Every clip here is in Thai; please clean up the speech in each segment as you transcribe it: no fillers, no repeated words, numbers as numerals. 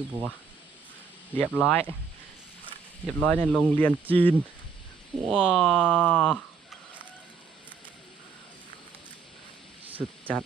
คือบัวเรียบร้อยในโรงเรียนจีนว้าวสุดจัด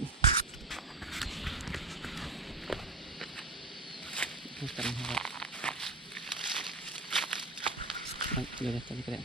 จังครับเดี๋ยวจังก็ได้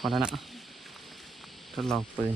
พอแล้วนะทดลองปืน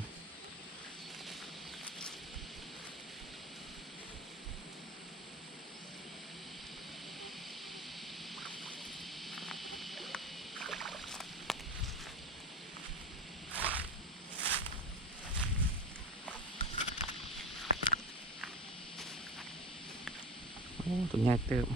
ตัวใหญ่เติม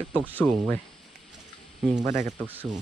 จะตกสูงเว้ยยิงว่าได้ก็ตกสูง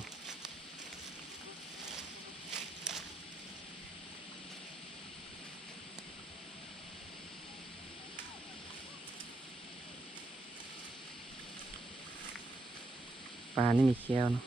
ปลานี่มีเคี้ยวเนาะ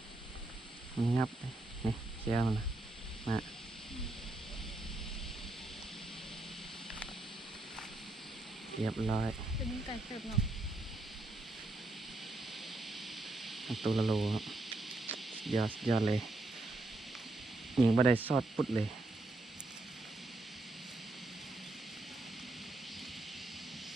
มันงับนี่เคี้ยวมันนะมาเรียบร้อยเป็นไก่เสิร์ฟเนาะตัวละโลยอดเลยยิงบ่ได้ซอดปุ๊ดเลย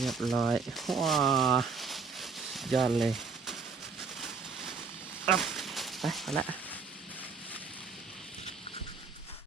เรียบร้อยว้ายอดเลยไปละ